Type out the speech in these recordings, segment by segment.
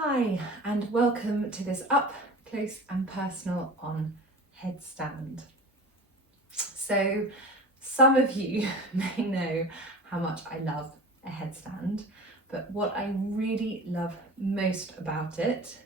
Hi, and welcome to this up close and personal on Headstand. So some of you may know how much I love a headstand, but what I really love most about it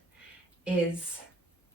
is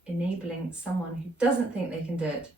enabling someone who doesn't think they can do it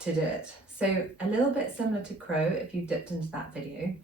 to do it. So a little bit similar to Crow if you dipped into that video,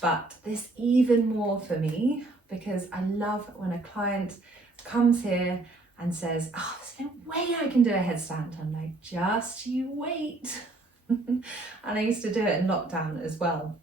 but this even more for me because I love when a client comes here and says, oh, there's no way I can do a headstand. I'm like, just you wait. And I used to do it in lockdown as well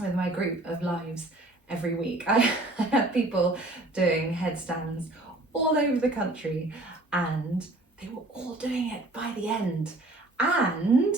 with my group of lives every week. I had people doing headstands all over the country and they were all doing it by the end. And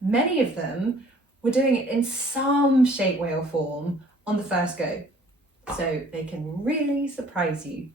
many of them were doing it in some shape, way or form on the first go. So they can really surprise you.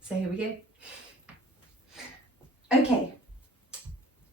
So here we go. Okay,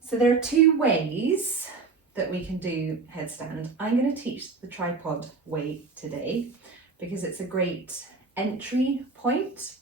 so there are two ways that we can do headstand. I'm going to teach the tripod way today because it's a great entry point.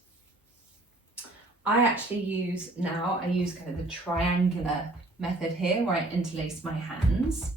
I actually use kind of the triangular method here where I interlace my hands.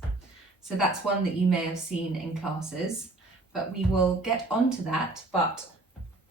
So that's one that you may have seen in classes, but we will get onto that. But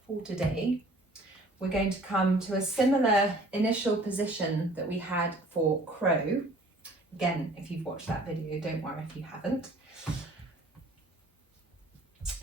for today, we're going to come to a similar initial position that we had for Crow. Again, if you've watched that video, don't worry if you haven't.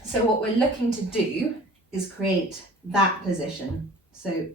So what we're looking to do is create that position. So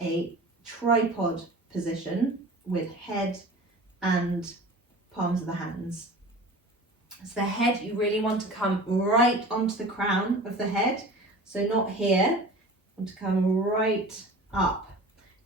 a tripod position with head and palms of the hands. So the head, you really want to come right onto the crown of the head. So not here, you want to come right up.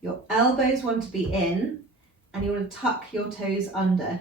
Your elbows want to be in and you want to tuck your toes under.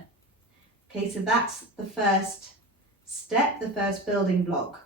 Okay, so that's the first step, the first building block.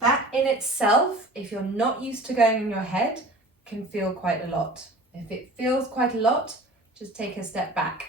That in itself, if you're not used to going in your head, can feel quite a lot. If it feels quite a lot, just take a step back.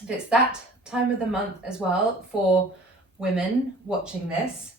If it's that time of the month as well for women watching this,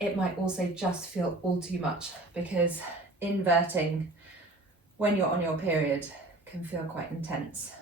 it might also just feel all too much because inverting when you're on your period can feel quite intense.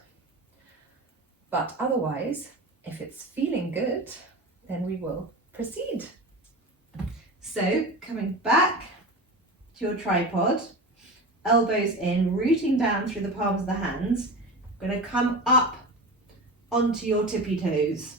But otherwise, if it's feeling good, then we will proceed. So coming back to your tripod, elbows in, rooting down through the palms of the hands. We're going to come up onto your tippy toes.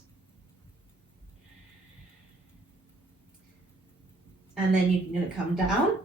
And then you're going to come down.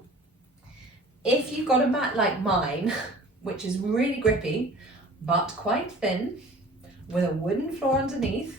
If you've got a mat like mine, which is really grippy, but quite thin, with a wooden floor underneath,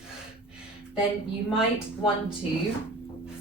then you might want to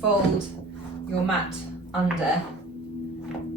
fold your mat under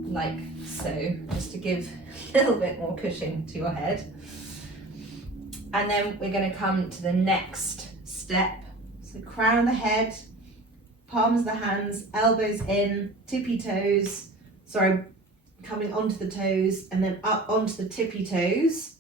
like so, just to give a little bit more cushion to your head. And then we're going to come to the next step. So crown of the head, palms of the hands, elbows in, tippy toes, coming onto the toes and then up onto the tippy toes.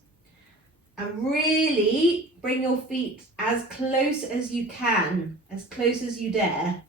And really bring your feet as close as you can, as close as you dare.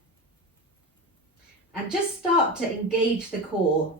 And just start to engage the core.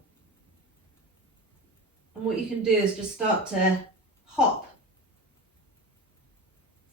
And what you can do is just start to hop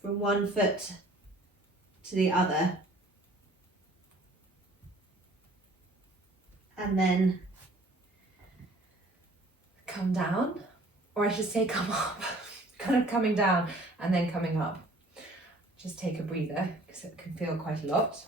from one foot to the other. And then come down, or I should say come up. Kind of coming down and then coming up. Just take a breather because it can feel quite a lot.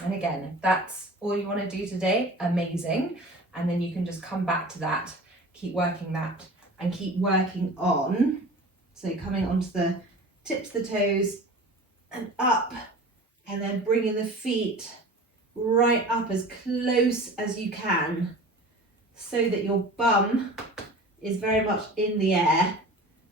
And again, if that's all you want to do today, amazing. And then you can just come back to that, keep working that and keep working on. So coming onto the tips of the toes and up, and then bringing the feet right up as close as you can so that your bum is very much in the air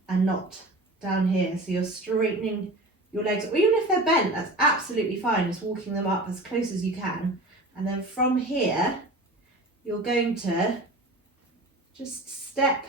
and not down here. So you're straightening your legs, or even if they're bent, that's absolutely fine. Just walking them up as close as you can. And then from here, you're going to just step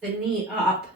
the knee up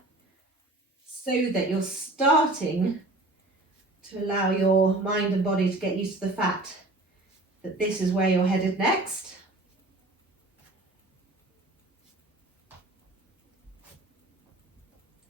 so that you're starting to allow your mind and body to get used to the fact that this is where you're headed next.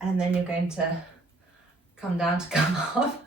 And then you're going to come down to come up.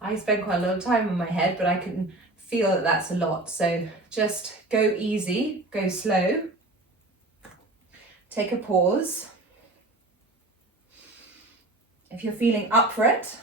I spend quite a lot of time on my head, but I can feel that that's a lot. So just go easy, go slow. Take a pause. If you're feeling up for it,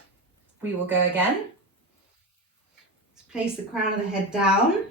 we will go again. Let's place the crown of the head down.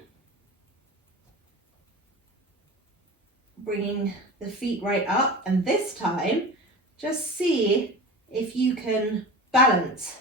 Bringing the feet right up, and this time, just see if you can balance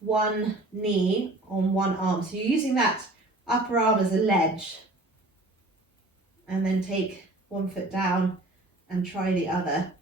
one knee on one arm. So you're using that upper arm as a ledge. And then take one foot down and try the other.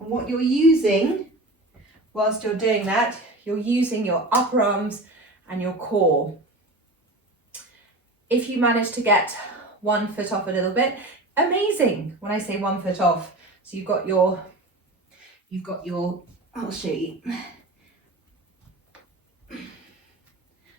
And what you're using whilst you're doing that, you're using your upper arms and your core. If you manage to get 1 foot off a little bit, amazing. When I say 1 foot off, so you've got your, I'll show you.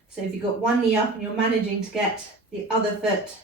So if you've got one knee up and you're managing to get the other foot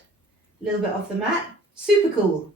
a little bit off the mat, super cool.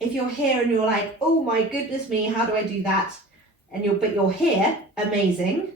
If you're here and you're like, oh my goodness me, how do I do that? But you're here, amazing.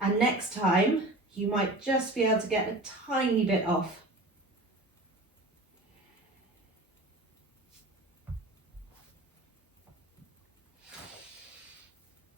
And next time, you might just be able to get a tiny bit off.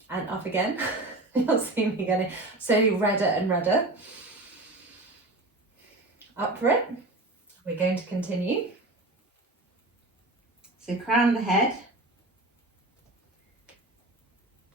And up again. You'll see me getting slowly redder and redder. Up for it. We're going to continue. So crown of the head.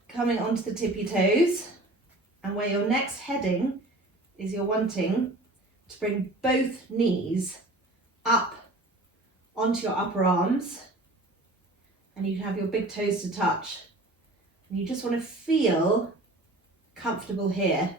Coming onto the tippy toes. And where your next heading is, you're wanting to bring both knees up onto your upper arms. And you can have your big toes to touch. And you just want to feel comfortable here.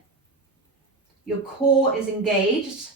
Your core is engaged.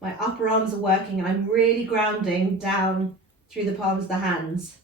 My upper arms are working and I'm really grounding down through the palms of the hands.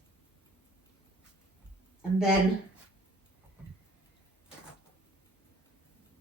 And then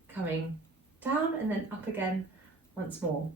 coming down and then up again once more.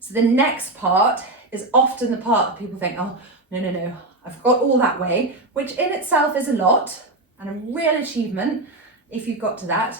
So the next part is often the part that people think, oh, no, I've got all that way, which in itself is a lot and a real achievement if you've got to that.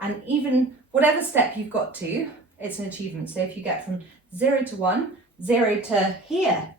And even whatever step you've got to, it's an achievement. So if you get from 0 to 1, 0 to here,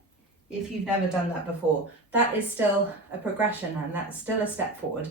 if you've never done that before, that is still a progression and that's still a step forward.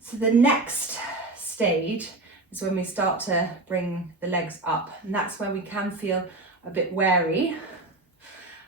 So the next stage is when we start to bring the legs up, and that's when we can feel a bit wary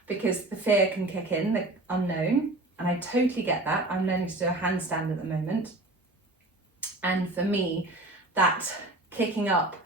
because the fear can kick in, the unknown, and I totally get that. I'm learning to do a handstand at the moment. And for me, that kicking up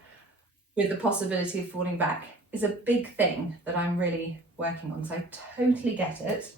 with the possibility of falling back is a big thing that I'm really working on. So I totally get it,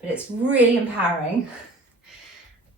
but it's really empowering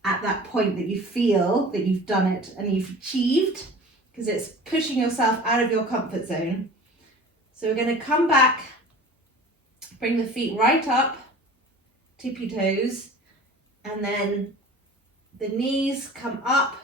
at that point that you feel that you've done it and you've achieved, because it's pushing yourself out of your comfort zone. So we're going to come back, bring the feet right up, tippy toes, and then the knees come up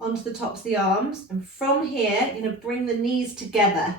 onto the tops of the arms, and from here you're going to bring the knees together.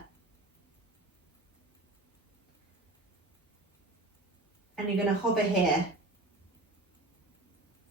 And you're going to hover here.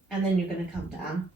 And then you're going to come down.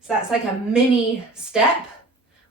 So that's like a mini step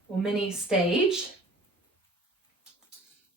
or mini stage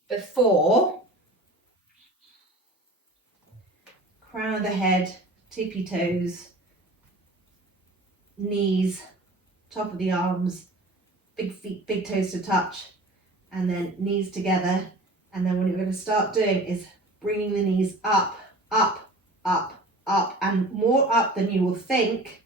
before crown of the head, tippy toes, knees, top of the arms, big feet, big toes to touch, and then knees together. And then what you're going to start doing is bringing the knees up, up, up, up, and more up than you will think.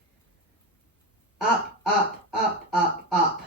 Up, up, up, up, up.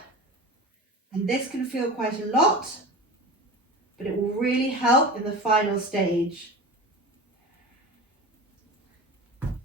And this can feel quite a lot, but it will really help in the final stage.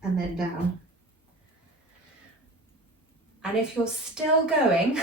And then down. And if you're still going,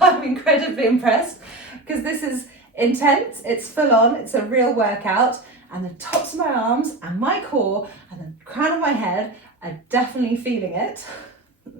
I'm incredibly impressed because this is intense, it's full on, it's a real workout, and the tops of my arms and my core and the crown of my head are definitely feeling it.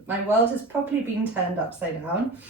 My world has probably been turned upside down.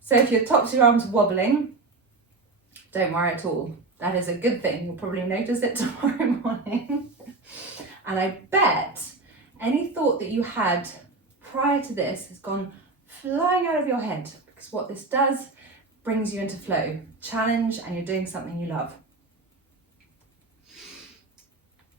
So if your tops of your arms are wobbling, don't worry at all. That is a good thing. You'll probably notice it tomorrow morning. And I bet any thought that you had prior to this has gone flying out of your head, because what this does brings you into flow, challenge, and you're doing something you love.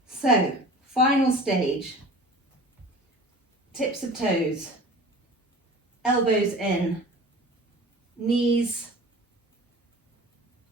So, final stage. Tips of toes, elbows in, knees,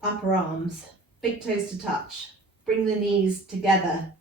upper arms, big toes to touch. Bring the knees together,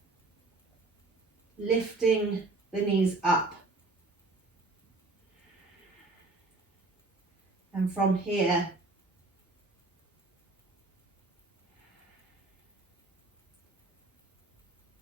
lifting the knees up. And from here,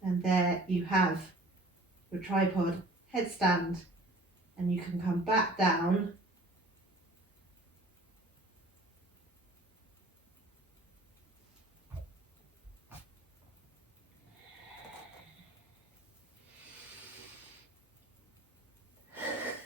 and there you have your tripod headstand, and you can come back down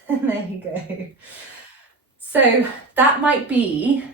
And there you go. So that might be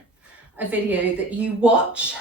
a video that you watch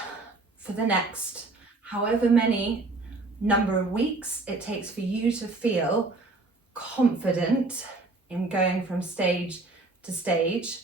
for the next however many number of weeks it takes for you to feel confident in going from stage to stage.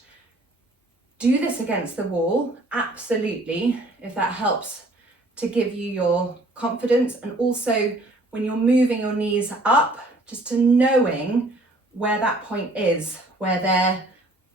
Do this against the wall, absolutely, if that helps to give you your confidence. And also when you're moving your knees up, just to knowing where that point is, where they're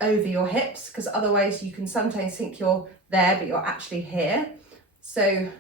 over your hips, because otherwise you can sometimes think you're there, but you're actually here. So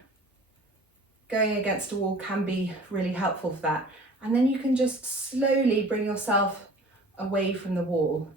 going against a wall can be really helpful for that. And then you can just slowly bring yourself away from the wall.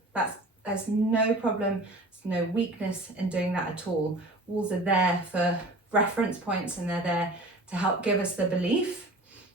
There's no problem, there's no weakness in doing that at all. Walls are there for reference points, and they're there to help give us the belief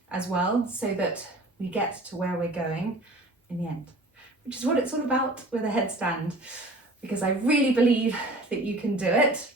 as well, so that we get to where we're going in the end, which is what it's all about with a headstand, because I really believe that you can do it.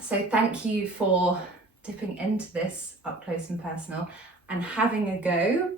So thank you for dipping into this up close and personal and having a go.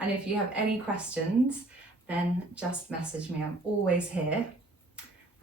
And if you have any questions, then just message me. I'm always here.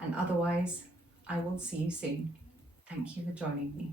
And otherwise, I will see you soon. Thank you for joining me.